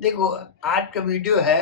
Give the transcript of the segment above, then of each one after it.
देखो, आज का वीडियो है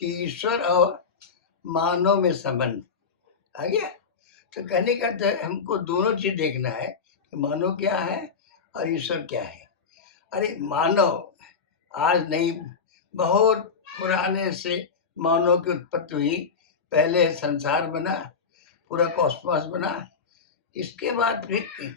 कि ईश्वर और मानव में संबंध आ गया। तो कहने का अर्थ है हमको दोनों चीज देखना है कि मानव क्या है और ईश्वर क्या है। अरे मानव आज नहीं, बहुत पुराने से मानव की उत्पत्ति हुई। पहले संसार बना, पूरा कॉस्मोस बना, इसके बाद फिर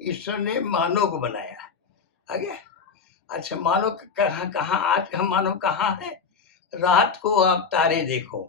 ईश्वर ने मानव को बनाया। आ गया। अच्छा, मानव कहाँ कहाँ आज हम मानव कहाँ है? रात को आप तारे देखो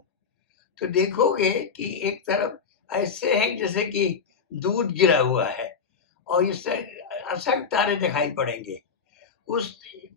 तो देखोगे कि एक तरफ ऐसे है जैसे कि दूध गिरा हुआ है और इससे असंख्य तारे दिखाई पड़ेंगे। उस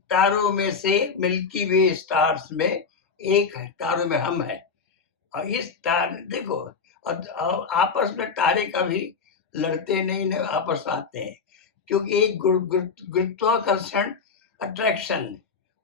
तारों में से मिल्की वे स्टार्स में एक तारों में हम हैं। और इस तार देखो, और आपस में तारे कभी लड़ते नहीं, न आपस में आते हैं, क्योंकि एक गुरुत्वाकर्षण अट्रैक्शन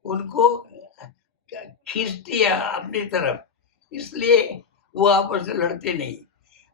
उनको खींचती है अपनी तरफ, इसलिए वो आपस में लड़ते नहीं।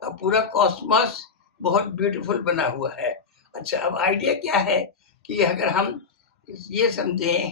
अब पूरा कॉस्मोस बहुत ब्यूटीफुल बना हुआ है। अच्छा, अब आइडिया क्या है कि अगर हम ये समझें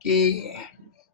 कि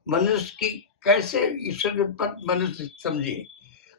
मनुष्य की कैसे ईश्वर की उत्पत्ति मनुष्य समझे।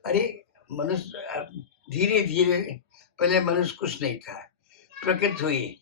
अरे मनुष्य धीरे धीरे, पहले मनुष्य कुछ नहीं था, प्रकृति हुई।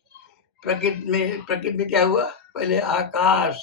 प्रकृति में क्या हुआ? पहले आकाश,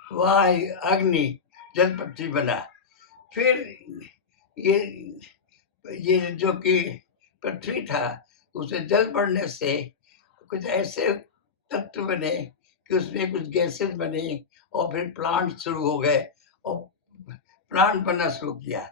वायु, अग्नि, जल, पृथ्वी बना। फिर ये जो कि पृथ्वी था, उसे जल पड़ने से कुछ ऐसे तत्व बने कि उसमें कुछ गैसेस बने और फिर प्लांट शुरू हो गए और प्लांट बनना शुरू किया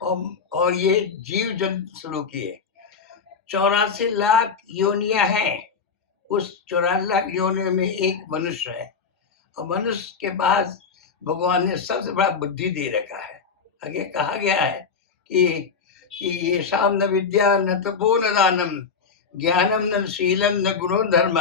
और ये जीव जंतु शुरू किए। 84 लाख योनियां हैं। उस 84 लाख योनियों में एक मनुष्य है और मनुष्य के पास भगवान ने सबसे बड़ा बुद्धि दे रखा है। आगे कहा गया है कि ये शाम न विद्या न तपो न दानम ज्ञानम न शीलम न गुणो धर्म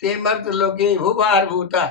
ते मर्त लोके भूभार भूता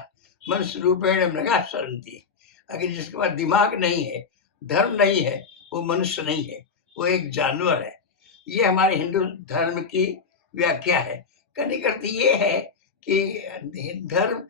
मनुष्य रूपेण मृगा शरंती। अगर जिसके पास दिमाग नहीं है, धर्म नहीं है, वो मनुष्य नहीं है, वो एक जानवर है। ये हमारे हिंदू धर्म की व्याख्या है। कहने का अर्थ ये है कि धर्म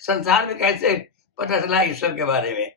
संसार में कैसे पता चला ईश्वर के बारे में।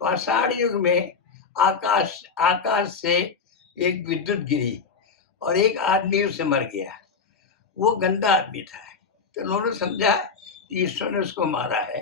पाषाण युग में आकाश से एक विद्युत गिरी और एक आदमी उससे मर गया। वो गंदा आदमी था, तो उन्होंने समझा कि ईश्वर ने उसको मारा है,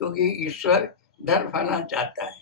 क्योंकि ईश्वर धर्म फैलाना चाहता है।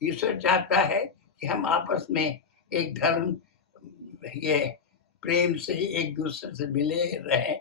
ईश्वर चाहता है कि हम आपस में एक धर्म, ये प्रेम से एक दूसरे से मिले रहें।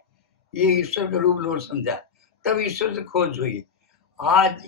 ये ईश्वर का रूप लोग समझा, तब ईश्वर से खोज हुई। आज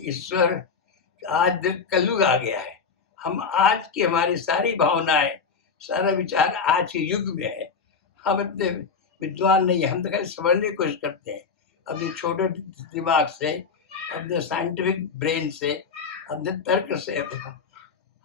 कलयुग आ गया है। हम आज की हमारी सारी भावनाएं, सारा विचार आज के युग में है। हम इतने विद्वान नहीं है, हम तो खाली समझने की कोशिश करते हैं अपने छोटे दिमाग से, अपने साइंटिफिक ब्रेन से, अपने तर्क से।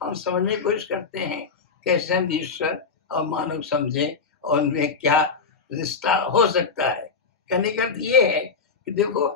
हम समझने की कोशिश करते हैं कैसे हम ईश्वर और मानव समझें और उनमें क्या रिश्ता हो सकता है। कहने का अर्थ ये है कि देखो,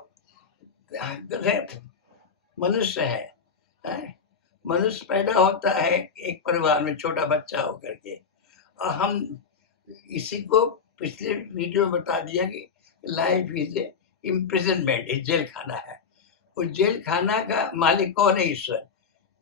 मनुष्य है, मनुष्य पैदा होता है एक परिवार में छोटा बच्चा होकर के, और हम इसी को पिछले वीडियो में बता दिया कि life is a imprisonment, jail खाना है। उस जेल खाना का मालिक कौन है? ईश्वर।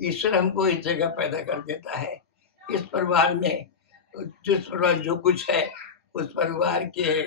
ईश्वर हमको इस जगह पैदा कर देता है। इस परिवार में जिस परिवार जो कुछ है, उस परिवार के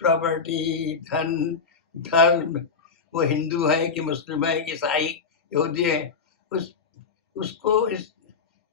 प्रॉपर्टी, धन, धर्म, वो हिंदू है कि मुस्लिम है कि ईसाई यहूदी है, उसको इस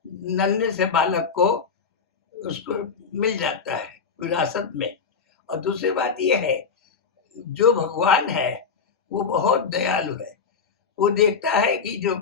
नन्हे से बालक को उसको मिल जाता है विरासत में। और दूसरी बात यह है, जो भगवान है वो बहुत दयालु है। वो देखता है कि जो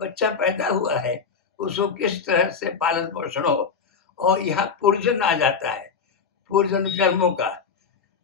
बच्चा पैदा हुआ है उसको किस तरह से पालन पोषण हो, और यहाँ पूर्वजन आ जाता है, पूर्वजन कर्मों का,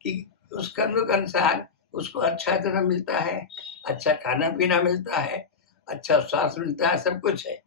कि उस कर्म के अनुसार उसको अच्छा जन्म मिलता है, अच्छा खाना पीना मिलता है, अच्छा स्वास्थ्य मिलता है, सब कुछ है।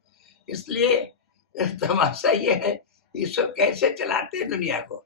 इसलिए तमाशा ये है ईश्वर कैसे चलाते हैं दुनिया को।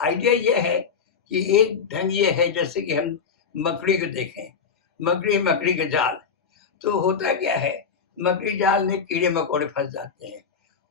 आइडिया ये है कि एक ढंग ये है जैसे कि हम मकड़ी को देखें, मकड़ी का जाल। तो होता क्या है, मकड़ी जाल में कीड़े मकोड़े फंस जाते हैं।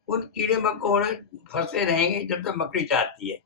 उन कीड़े मकोड़े फंसे रहेंगे जब तक मकड़ी चाहती है,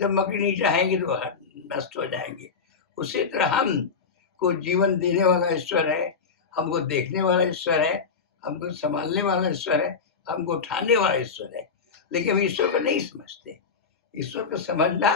जब मकड़ी नहीं चाहेंगे तो नष्ट हो जाएंगे। उसी तरह हम को जीवन देने वाला ईश्वर है, हमको देखने वाला ईश्वर है, हमको संभालने वाला ईश्वर है, हमको उठाने वाला ईश्वर है, लेकिन हम ईश्वर को नहीं समझते। ईश्वर को समझना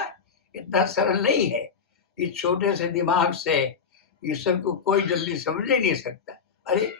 इतना सरल नहीं है। इस छोटे से दिमाग से ईश्वर को कोई जल्दी समझ ही नहीं सकता। अरे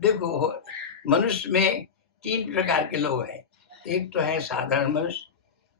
देखो, मनुष्य में 3 प्रकार के लोग हैं। एक तो है साधारण मनुष्य,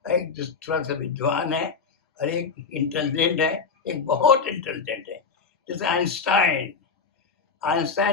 एक जो थोड़ा सा विद्वान है, और एक इंटेलिजेंट है, एक बहुत इंटेलिजेंट है। जैसे आइंस्टाइन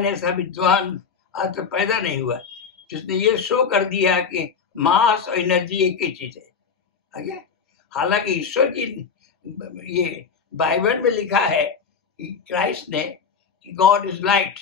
ऐसा विद्वान आज तो पैदा नहीं हुआ जिसने ये शो कर दिया कि मास और एनर्जी एक ही चीज है। आगे हालांकि ईश्वर की ये बाइबल में लिखा है कि क्राइस्ट ने कि गॉड इज लाइट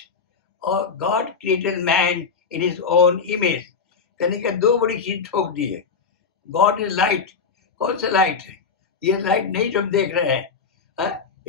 और God created man in his own image. कहने का 2 बड़ी चीज ठोक दी है। God is light. कौन सा लाइट है? ये लाइट नहीं जो हम देख रहे हैं,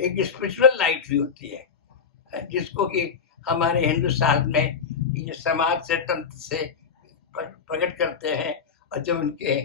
एक स्पिरिचुअल लाइट भी होती है, जिसको कि हमारे हिंदुस्तान में ये समाज से तंत्र से प्रकट करते हैं। और जब उनके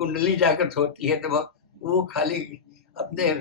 कुंडली जागृत होती है तो वो खाली अपने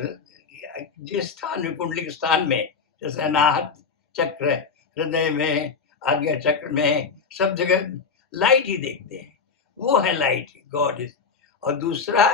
जिस स्थान में, कुंडली के स्थान में, जैसे अनाहत चक्र, हृदय में, आज्ञा चक्र में, सब जगह लाइट ही देखते हैं। वो है लाइट, गॉड इज। और दूसरा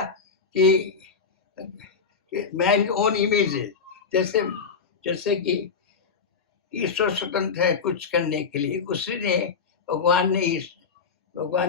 कि मैन ओन इमेज, जैसे कि ईश्वर स्वतंत्र है कुछ करने के लिए, उसी ने भगवान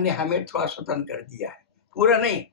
ने हमें थोड़ा स्वतंत्र कर दिया है, पूरा नहीं,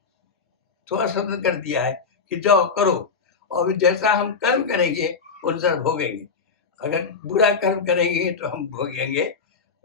थोड़ा स्वतंत्र कर दिया है कि जाओ करो, और जैसा हम कर्म करेंगे अनुसार भोगेंगे। अगर बुरा कर्म करेंगे तो हम भोगेंगे,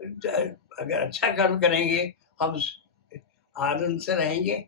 अगर अच्छा कर्म करेंगे हम आनंद से रहेंगे।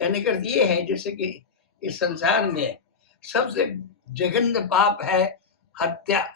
कहने का ये है जैसे कि इस संसार में सबसे जघन्य पाप है हत्या।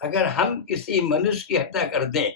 अगर हम किसी मनुष्य की हत्या कर दें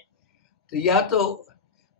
तो या तो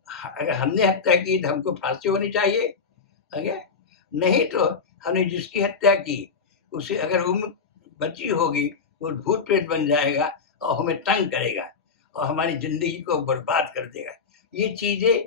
अगर हमने हत्या की तो हमको फांसी होनी चाहिए, नहीं तो हमने जिसकी हत्या की उसे अगर उम्र बची होगी वो भूत प्रेत बन जाएगा और हमें तंग करेगा और हमारी जिंदगी को बर्बाद कर देगा। ये चीजें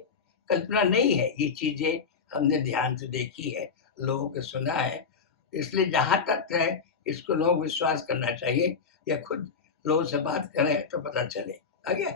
कल्पना नहीं है, ये चीजें हमने ध्यान से देखी है, लोगों को सुना है। इसलिए जहां तक है इसको लोग विश्वास करना चाहिए, या खुद लोगों से बात करें तो पता चले। आगे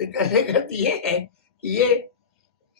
तो कहने का ये है कि ये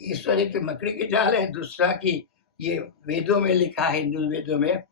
ईश्वर एक मकड़ी की जाल है, दूसरा कि ये वेदों में लिखा है, हिंदू वेदों में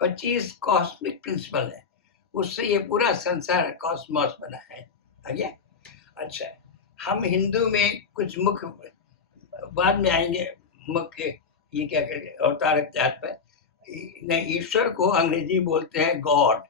25 कॉस्मिक प्रिंसिपल है, उससे ये पूरा संसार कॉस्मोस बना है। आगे अच्छा, हम हिंदू में कुछ मुख्य बाद में आएंगे, मुख्य ये क्या कहते हैं अवतार जात पर। ईश्वर को अंग्रेजी बोलते हैं God,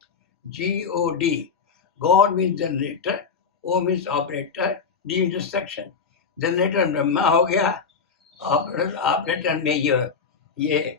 GOD। God means generator, O means operator, D means destruction. Generator Brahma हो गया, ऑपरेटर में ये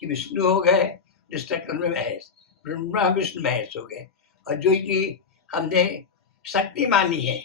कि विष्णु हो गए, डिस्ट्रक्टर में महेश, ब्रह्मा विष्णु महेश हो गए। और जो कि हमने शक्ति मानी है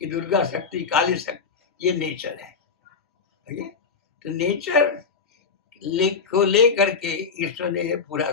कि दुर्गा शक्ति, काली शक्ति, ये नेचर है। तो नेचर को लेकर के ईश्वर ने पूरा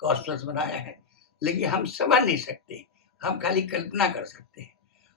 कॉस्मोस बनाया है, लेकिन हम समझ नहीं सकते, हम खाली कल्पना कर सकते हैं।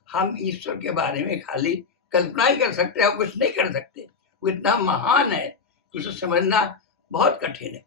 हम ईश्वर के बारे में खाली कल्पना ही कर सकते हैं और कुछ नहीं कर सकते। वो इतना महान है कि उसे समझना बहुत कठिन है।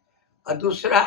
और दूसरा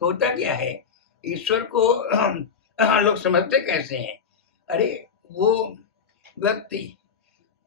होता क्या है, ईश्वर को लोग समझते कैसे हैं? अरे वो व्यक्ति,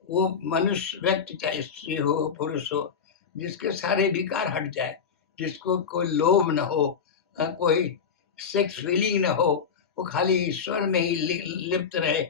वो मनुष्य व्यक्ति, चाहे स्त्री हो पुरुष हो, जिसके सारे विकार हट जाए, जिसको कोई लोभ न हो, कोई सेक्स फीलिंग न हो, वो खाली ईश्वर में ही लिप्त रहे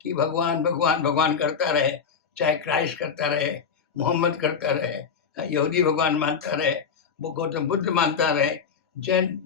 कि भगवान भगवान भगवान करता रहे, चाहे क्राइस्ट करता रहे, मोहम्मद करता रहे, यहूदी भगवान मानता रहे, वो गौतम बुद्ध मानता रहे, जैन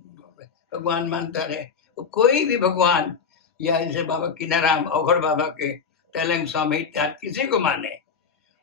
भगवान मानता रहे, वो कोई भी भगवान, या जैसे बाबा किनाराम अवघड़ बाबा के, तेलंग स्वामी इत्यादि किसी को माने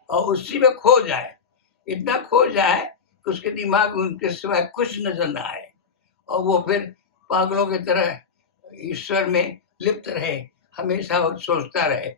और उसी में खो जाए, इतना खो जाए कि उसके दिमाग में उनके सिवाय कुछ नजर ना आए, और वो फिर पागलों की तरह ईश्वर में लिप्त रहे, हमेशा वो सोचता रहे।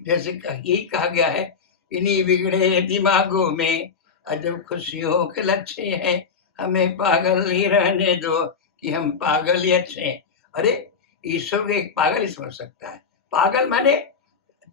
जैसे यही कहा गया है, इन्हीं बिगड़े दिमागों में अजब खुशियों के लक्ष्य हैं, हमें पागल ही रहने दो कि हम पागल ही अच्छे हैं। अरे ईश्वर को एक पागल ही समझ सकता है। पागल माने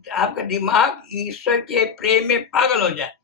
आपका दिमाग ईश्वर के प्रेम में पागल हो जाए।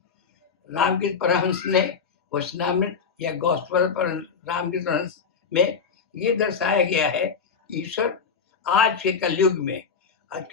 रामकृष्ण परमहंस ने वचनामृत या गॉस्पेल पर रामकृष्ण परमहंस में ये दर्शाया गया है, ईश्वर आज के कलयुग में, आज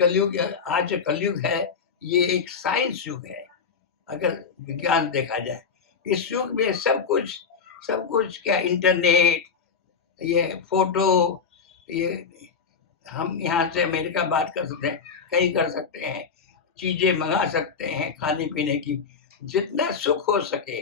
कलयुग है ये एक साइंस युग है, अगर विज्ञान देखा जाए। इस युग में सब कुछ क्या, इंटरनेट, ये फोटो, ये हम यहाँ से अमेरिका बात कर सकते हैं, कहीं कर सकते हैं, चीजें मंगा सकते हैं खाने पीने की। जितना सुख हो सके,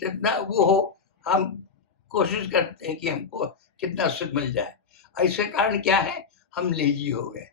जितना वो हो, हम कोशिश करते हैं कि हमको कितना सुख मिल जाए। ऐसे कारण क्या है, हम लेजी हो गए,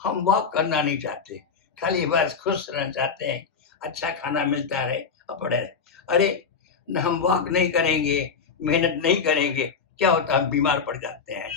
हम वॉक करना नहीं चाहते, खाली बस खुश रहना चाहते हैं, अच्छा खाना मिलता रहे और पड़े रहे। अरे हम वॉक नहीं करेंगे, मेहनत नहीं करेंगे, क्या होता है, हम बीमार पड़ जाते हैं।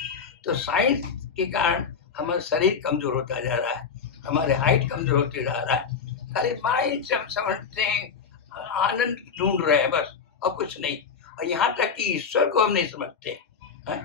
तो साइंस के कारण हमारा शरीर कमजोर होता जा रहा है, हमारे हाइट कमजोर होते जा रहा है। खाली माइंड से हम समझते हैं, आनंद ढूंढ रहे हैं बस, और कुछ नहीं। और यहाँ तक कि ईश्वर को हम नहीं समझते हैं।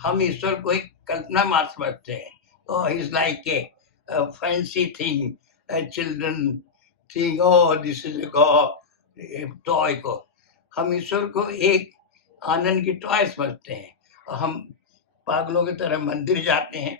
हम ईश्वर को एक कल्पना मात्र समझते हैं। Oh, he's like a fancy thing, a children thing. Oh, this is a God, a toy को। हम ईश्वर को एक आनंद की टॉय समझते हैं, और हम पागलों की तरह मंदिर जाते हैं।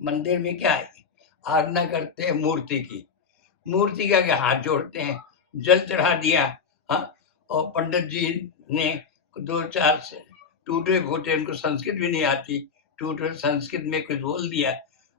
मंदिर में क्या है, आराधना करते हैं मूर्ति की, मूर्ति का क्या, हाथ जोड़ते हैं, जल चढ़ा दिया, हाँ, और पंडित जी ने दो चार से टूटे फूटे, उनको संस्कृत भी नहीं आती, टूटे संस्कृत में कुछ बोल दिया,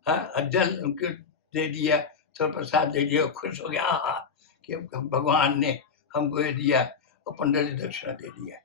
हाँ, जल उनको दे दिया, थोड़ा प्रसाद दे दिया, खुश हो गया, हाँ कि भगवान ने हमको ये दिया, और पंडित जी दक्षिणा दे दिया।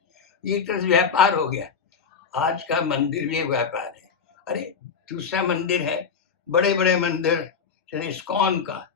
ये एक तरह से व्यापार हो गया। आज का मंदिर भी एक व्यापार है। अरे दूसरा मंदिर है, बड़े बड़े मंदिर, जैसे इस्कॉन का,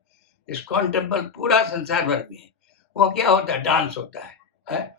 इस्कॉन टेम्पल पूरा संसार भर में है। वो क्या होता है, डांस होता है,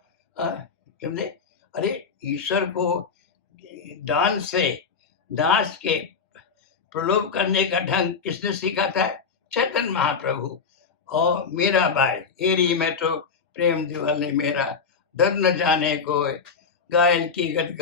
समझे। अरे ईश्वर को डांस से, डांस के प्रलोभ करने का ढंग किसने सीखा था, चैतन्य महाप्रभु। और मेरा भाई एरी में तो प्रेम दिवाले मेरा, दर न जाने को गायल की गद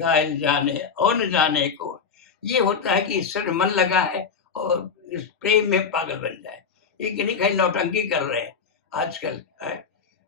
गायल जाने और न जाने को। ये होता है कि ईश्वर मन लगा है और इस प्रेम में पागल बन जाए। ये कहीं कहीं नौटंकी कर रहे हैं आजकल,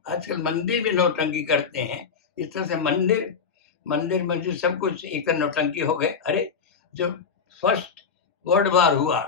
आजकल मंदिर में नौटंकी करते हैं। इस तरह से मंदिर मस्जिद सब कुछ एक नौटंकी हो गए। अरे जब फर्स्ट वर्ल्ड वार हुआ,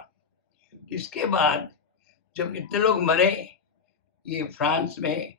इसके बाद जब इतने लोग मरे, ये फ्रांस में,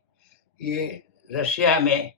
ये रशिया में,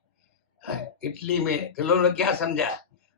इटली में, तो लोगों ने क्या समझा,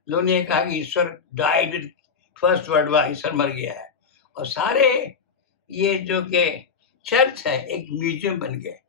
लोगों ने कहा कि ईश्वर डाइड फर्स्ट वर्ल्ड वार, ईश्वर मर गया है। और सारे ये जो के चर्च है एक म्यूजियम बन गए।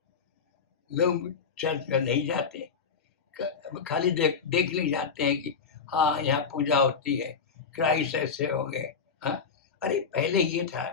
लोग चर्च में नहीं जाते, खाली देखने जाते हैं कि हाँ यहाँ पूजा होती है, क्राइस्ट ऐसे हो गए। हाँ, अरे पहले ये था,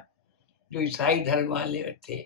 जो ईसाई धर्म वाले थे,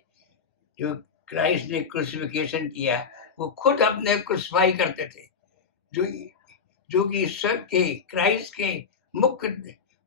जो क्राइस्ट ने क्रूसिफिकेशन किया, वो खुद अपने क्रूसिफाई करते थे। जो कि ईश्वर के, क्राइस्ट के मुख्य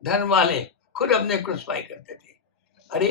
धर्म वाले खुद अपने क्रूसिफाई करते थे। अरे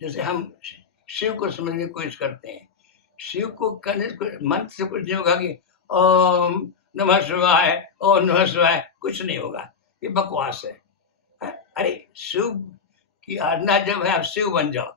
जैसे हम शिव को समझने की कोशिश करते हैं, शिव को करने मंत्र से कुछ नहीं होगा कि ओम नमः शिवाय, ओम नमः शिवाय, कुछ नहीं होगा, ये बकवास है। अरे शिव की आराधना जब है, आप शिव बन जाओ,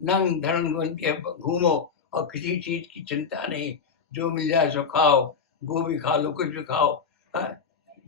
नंग धड़ंग बन के घूमो, और किसी चीज की चिंता नहीं, जो मिल जाए सो खाओ, गोभी खा लो, कुछ भी खाओ,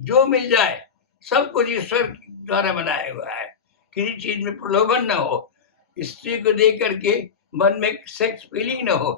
जो मिल जाए सब कुछ ईश्वर द्वारा बनाया हुआ है। किसी चीज में प्रलोभन न हो, स्त्री को दे करके मन में सेक्स फीलिंग न हो,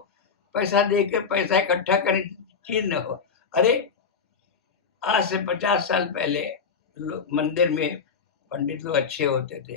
पैसा देकर पैसा इकट्ठा करने चीज न हो। अरे आज से 50 साल पहले मंदिर में पंडित लोग अच्छे होते थे,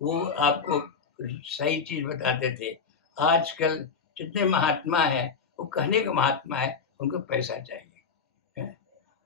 वो आपको सही चीज बताते थे। आजकल जितने महात्मा है, वो कहने का महात्मा है, उनको पैसा चाहिए।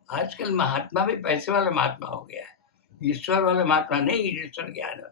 आजकल महात्मा भी पैसे वाला महात्मा हो गया है, ईश्वर वाला महात्मा नहीं, ईश्वर ज्ञान।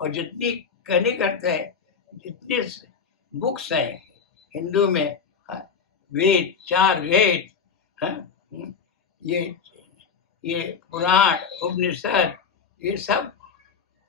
और जितनी कहने करते हैं, जितने बुक्स हैं हिंदू में, वेद, 4 वेद, ये पुराण, उपनिषद, ये सब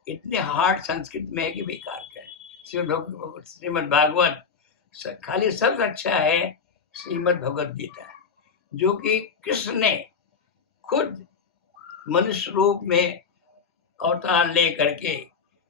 इतने हार्ड संस्कृत में है कि बेकार का है। श्रीमद् भागवत, खाली सबसे अच्छा है श्रीमद् भगवत गीता, जो कि कृष्ण ने खुद मनुष्य रूप में अवतार ले करके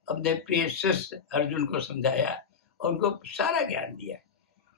अपने प्रिय शिष्य अर्जुन को समझाया और उनको सारा ज्ञान दिया।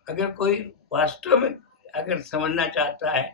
अगर कोई वास्तव में अगर समझना चाहता है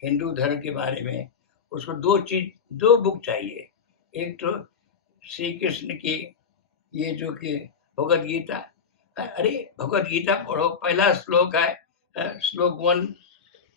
हिंदू धर्म के बारे में, उसको दो बुक चाहिए। एक तो श्री कृष्ण की ये जो कि भगवत गीता, अरे भगवत गीता पढ़ो, पहला श्लोक है, श्लोक 1,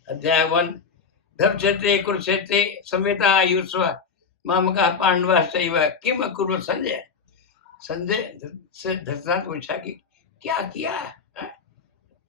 अध्याय 1, धर्मक्षेत्रे कुरुक्षेत्रे संवेता आयुष्व मामका पांडवा शैव किम अकुर्वत संजय। संजय से धृतराष्ट्र पूछा कि क्या किया है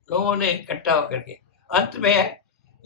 लोगों ने इकट्ठा होकर के। अंत में है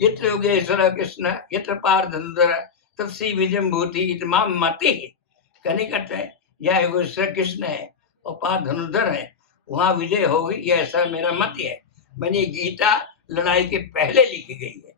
यत्र योगेश्वर कृष्ण यत्र पार्थधनुधर तत्सी विजयभूति इतमाम मति। कहने करते हैं यह योगेश्वर कृष्ण है और पार्थधनुधर है, वहां विजय होगी, यह ऐसा मेरा मत है। मैंने गीता लड़ाई के पहले लिखी गई है।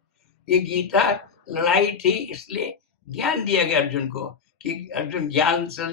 ये गीता लड़ाई थी, इसलिए ज्ञान दिया गया अर्जुन को कि अर्जुन ज्ञान से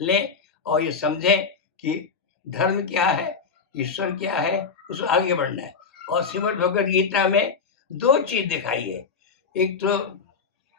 ले और ये समझे कि धर्म क्या है, ईश्वर क्या है, उसको आगे बढ़ना है। और श्रीमद् भगवद गीता में दो चीज दिखाई है, एक तो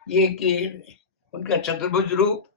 ये कि उनका चतुर्भुज रूप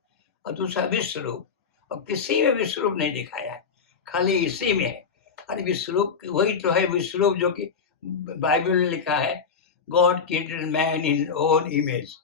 और दूसरा विश्व रूप, और किसी में विश्व रूप नहीं दिखाया है, खाली इसी में है। अरे विश्व रूप वही तो है विश्व रूप जो कि बाइबल में लिखा है, God created man in own image.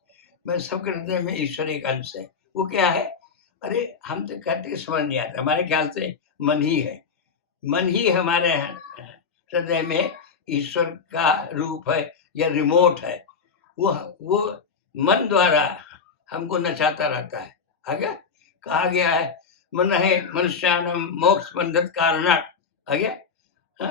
मैं सबके हृदय में ईश्वर एक अंश है। वो क्या है? अरे हम तो कहते समझ नहीं आता, हमारे ख्याल से मन ही है, मन ही हमारे हृदय में ईश्वर का रूप है या रिमोट है। वो मन द्वारा हमको नचाता रहता है। आगे कहा गया है मन है मनुष्यानम मोक्ष बंधत कारणात्। आगे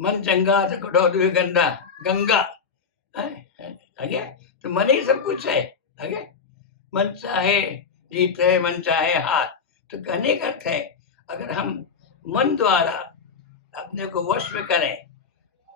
मन चंगा तो कटौती गंगा गंगा। आगे तो मन ही सब कुछ है। आगे मन चाहे जीत है, मन चाहे हार। तो कहने का अर्थ है अगर हम मन द्वारा अपने को वश में करें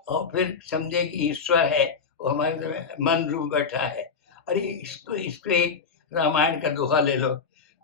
और फिर समझे कि ईश्वर है, वो हमारे मन रूप बैठा है। अरे इसको एक रामायण का दोहा ले लो,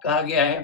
कहा गया है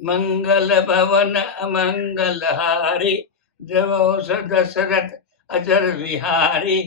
मंगल भवन अमंगल हारी जब दशरथ अजर विहारी।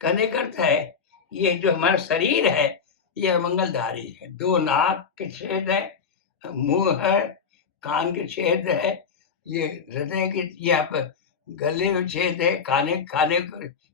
कहने का अर्थ है ये जो हमारा शरीर है ये अमंगलधारी है। दो नाक के छेद है, मुंह है, कान के छेद है, ये हृदय के यहाँ पर गले में छेद है, खाने का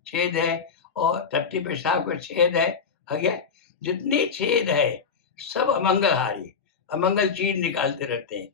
छेद है, और टट्टी पेशाब का छेद है। आगे जितने छेद है सब अमंगलहारी, अमंगल चीज निकालते रहते हैं।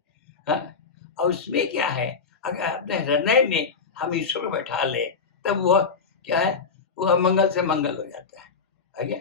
हाँ? और उसमें क्या है, अगर अपने हृदय में हम ईश्वर बैठा ले तब वो क्या है, वो अमंगल से मंगल हो जाता है। आगे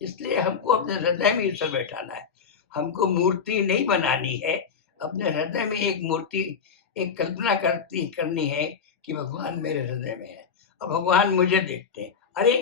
इसलिए हमको अपने हृदय में ईश्वर बैठाना है, हमको मूर्ति नहीं बनानी है। अपने हृदय में एक मूर्ति, एक कल्पना करनी है कि भगवान मेरे हृदय में है और भगवान मुझे देखते हैं। अरे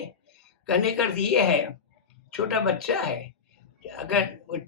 कहने का अर्थ ये है, छोटा बच्चा है अगर वो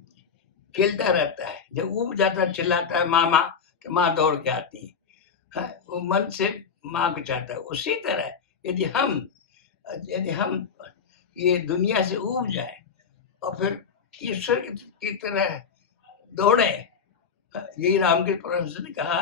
खेलता रहता है, जब ऊब जाता चिल्लाता है माँ माँ, तो माँ दौड़ के आती है। हाँ, वो मन से माँ को चाहता है। उसी तरह यदि हम ये दुनिया से ऊब जाए और फिर ईश्वर की तरह दौड़े, यही रामकृष्ण परमहंस ने कहा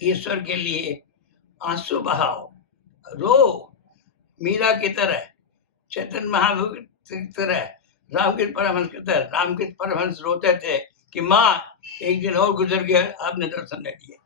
ईश्वर के लिए आंसू बहाओ, रो मीरा की तरह, चैतन्य महाप्रभु की तरह, रामकृष्ण परमहंस की तरह। रामकृष्ण परमहंस रोते थे कि माँ एक दिन और गुजर गया, आपने दर्शन नहीं दिए।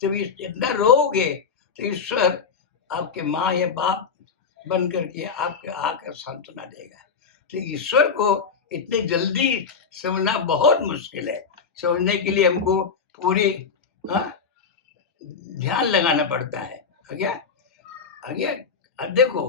जब इतना रोगे तो ईश्वर आपके माँ या बाप बन करके आपके आकर सांत्वना देगा। तो ईश्वर को इतनी जल्दी समझना बहुत मुश्किल है। समझने के लिए हमको पूरी ध्यान लगाना पड़ता है। आगे अब देखो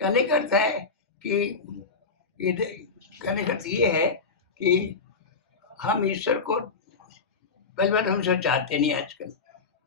कहने का अर्थ है कि कहने का अर्थ ये है कि हम ईश्वर को पहली बात हम सब चाहते नहीं।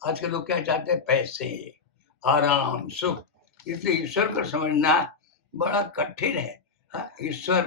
आजकल लोग क्या चाहते हैं, पैसे, आराम, सुख। इसलिए ईश्वर को समझना बड़ा कठिन है। ईश्वर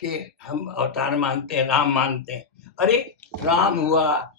के हम अवतार मानते हैं, राम मानते हैं। अरे राम हुआ,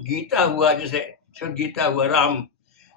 गीता हुआ, जैसे शिव गीता हुआ, राम,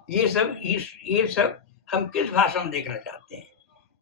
ये सब हम किस भाषा में देखना चाहते हैं?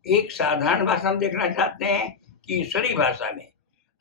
एक साधारण भाषा में देखना चाहते हैं कि ईश्वरी भाषा में?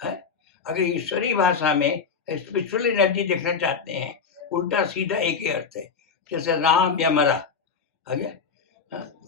अगर ईश्वरी भाषा में स्पिरिचुअल एनर्जी देखना चाहते हैं, उल्टा सीधा एक ही अर्थ है, जैसे राम या मरा। आगे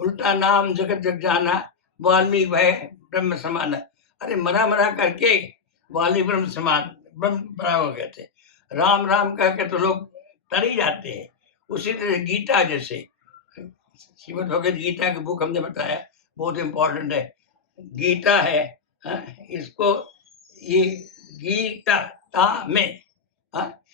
उल्टा नाम जगत जग जाना, वाल्मीकि भय ब्रह्म समान। अरे मरा करके वाल्मीकि ब्रह्म समान, ब्रह्म बड़ा हो गए थे। राम राम करके तो लोग तर ही जाते हैं। उसी तरह गीता, जैसे श्रीमद् भगवद गीता की बुक हमने बताया बहुत इम्पोर्टेंट है। गीता है, इसको ये गीता में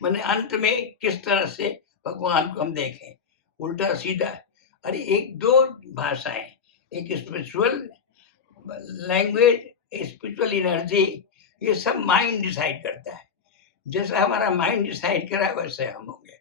मैंने अंत में किस तरह से भगवान को हम देखें, उल्टा सीधा। अरे एक दो भाषाएं, एक स्पिरिचुअल लैंग्वेज, स्पिरिचुअल एनर्जी, ये सब माइंड डिसाइड करता है। जैसा हमारा माइंड डिसाइड करा वैसे हम होंगे।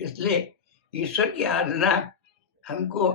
इसलिए ईश्वर की आराधना हमको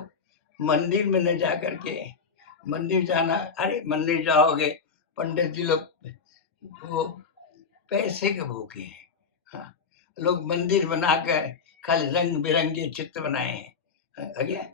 मंदिर में न जा करके, मंदिर जाना, अरे मंदिर जाओगे पंडित जी लोग वो पैसे के भूखे हैं। हाँ, लोग मंदिर बनाकर खाली रंग बिरंगे चित्र बनाए हैं। हाँ,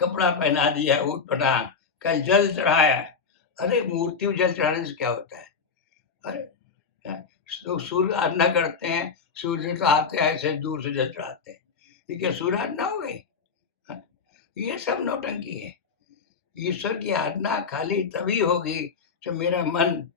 कपड़ा पहना दिया ऊट पटांग, कल जल चढ़ाया। अरे मूर्ति में जल चढ़ाने से क्या होता है? अरे लोग सूर्य आराधना करते हैं, सूर्य तो आते हैं ऐसे दूर से जल चढ़ाते हैं, ये क्या सूर्य आराधना हो गई? ये सब नौटंकी है। ईश्वर की आराधना खाली तभी होगी जब मेरा मन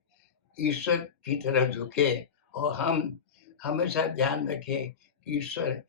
ईश्वर की तरफ झुके और हम हमेशा ध्यान रखें कि ईश्वर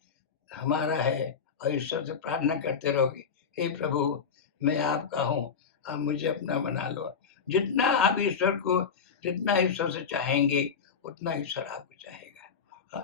हमारा है और ईश्वर से प्रार्थना करते रहोगे, हे प्रभु मैं आपका हूँ, आप मुझे अपना बना लो। जितना आप ईश्वर को, जितना ईश्वर से चाहेंगे उतना ईश्वर आपको चाहेगा।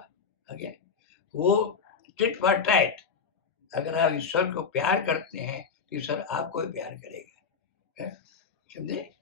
आगे वो टिट फॉर टैट। अगर आप ईश्वर को प्यार करते हैं तो ईश्वर आपको भी प्यार करेगा, समझे?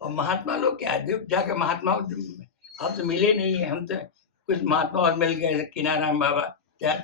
और महात्मा लोग क्या है, जाके महात्मा आप तो मिले नहीं है, हम तो कुछ महात्मा और मिल गए, किनाराम बाबा, क्या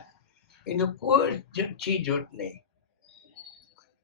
इनको कोई चीज जरूरत नहीं,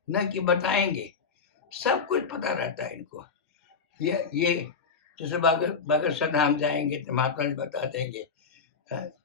न कि बताएंगे, सब कुछ पता रहता है इनको। ये जैसे बागेश्वर धाम जाएंगे तो महात्मा जी बता देंगे,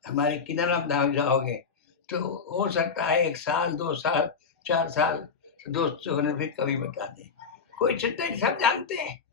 हमारे किनाराम धाम जाओगे तो हो सकता है 1 साल 2 साल 4 साल दोस्त होने फिर कभी बता दें, कोई चिंता नहीं, सब जानते हैं,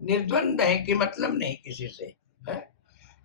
निर्द्वंद है कि मतलब नहीं किसी से है।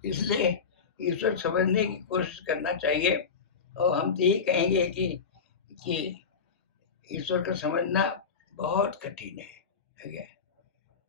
इसलिए ईश्वर समझने की कोशिश करना चाहिए। और हम तो यही कहेंगे कि ईश्वर का समझना बहुत कठिन है,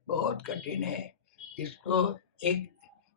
बहुत कठिन है। इसको एक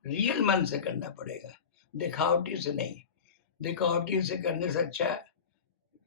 रियल मन से करना पड़ेगा, दिखावटी से नहीं। दिखावटी से करने से अच्छा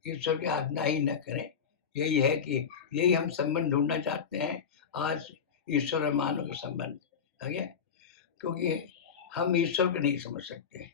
ईश्वर की आराधना ही न करें। यही है कि यही हम संबंध ढूंढना चाहते हैं आज, ईश्वर और मानव का संबंध, क्योंकि हम ईश्वर को नहीं समझ सकते,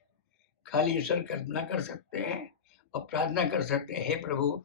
खाली ईश्वर कल्पना कर सकते हैं और प्रार्थना कर सकते हैं, हे प्रभु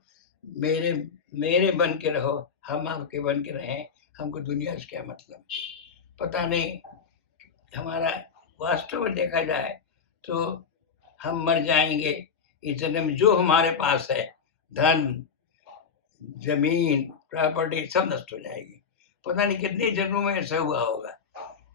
मेरे बन के रहो, हम आपके बन के रहें, हमको दुनिया से क्या मतलब। पता नहीं हमारा वास्तव में देखा जाए तो हम मर जाएंगे, इस जन्म में जो हमारे पास है, धन जमीन प्रॉपर्टी सब नष्ट हो जाएगी। पता नहीं कितने जन्मों में ऐसा हुआ होगा।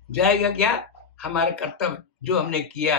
जाएगा क्या? हमारे कर्तव्य जो हमने किया,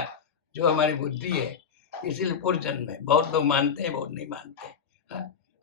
जो हमारी बुद्धि है, इसीलिए पूर्व जन्म है। बहुत लोग मानते हैं, बहुत नहीं मानते।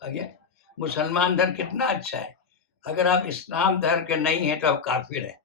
आगे मुसलमान धर्म कितना अच्छा है, अगर आप इस्लाम धर्म के नहीं है तो आप काफिर है।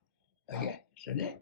आगे सुने,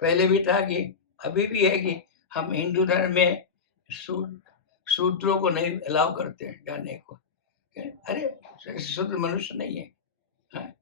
पहले भी था कि अभी भी है कि हम हिंदू धर्म में शूद्रों को नहीं अलाउ करते हैं जाने को। अरे शुद्ध मनुष्य नहीं है।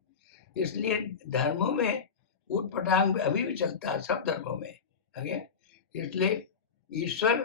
इसलिए धर्मों में ऊट पटांग अभी भी चलता है, सब धर्मों में। इसलिए ईश्वर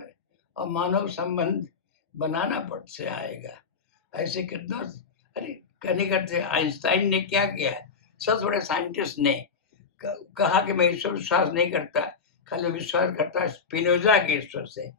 और मानव संबंध बनाना पड़ से आएगा। ऐसे कितना, अरे करने करते आइंस्टाइन ने क्या किया, सबसे बड़े साइंटिस्ट ने कहा कि मैं ईश्वर विश्वास नहीं करता, खाली विश्वास करता स्पिनोजा के ईश्वर से।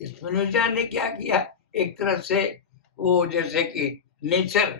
स्पिनोजा ने क्या किया, एक तरह से वो जैसे कि नेचर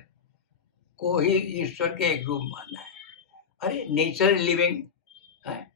को ही ईश्वर के एक रूप माना है। अरे नेचर लिविंग है,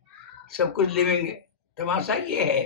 सब कुछ लिविंग है। तमाशा ये है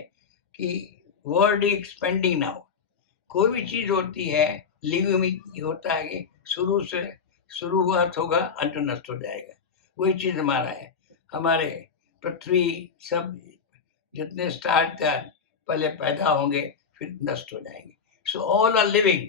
कि वर्ल्ड इज एक्सपेंडिंग नाउ, कोई भी चीज होती है लिविंग होता है कि शुरुआत होगा अंत नष्ट हो जाएगा। वही चीज हमारा है, हमारे पृथ्वी सब जितने स्टार थे पहले पैदा होंगे फिर नष्ट हो जाएंगे। So all are living.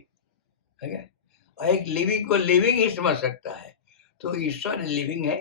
और एक लिविंग को लिविंग ही समझ सकता है, तो ईश्वर लिविंग है,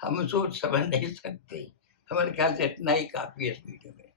हम उसको समझ नहीं सकते। हमारे ख्याल से इतना ही काफी है इस वीडियो में।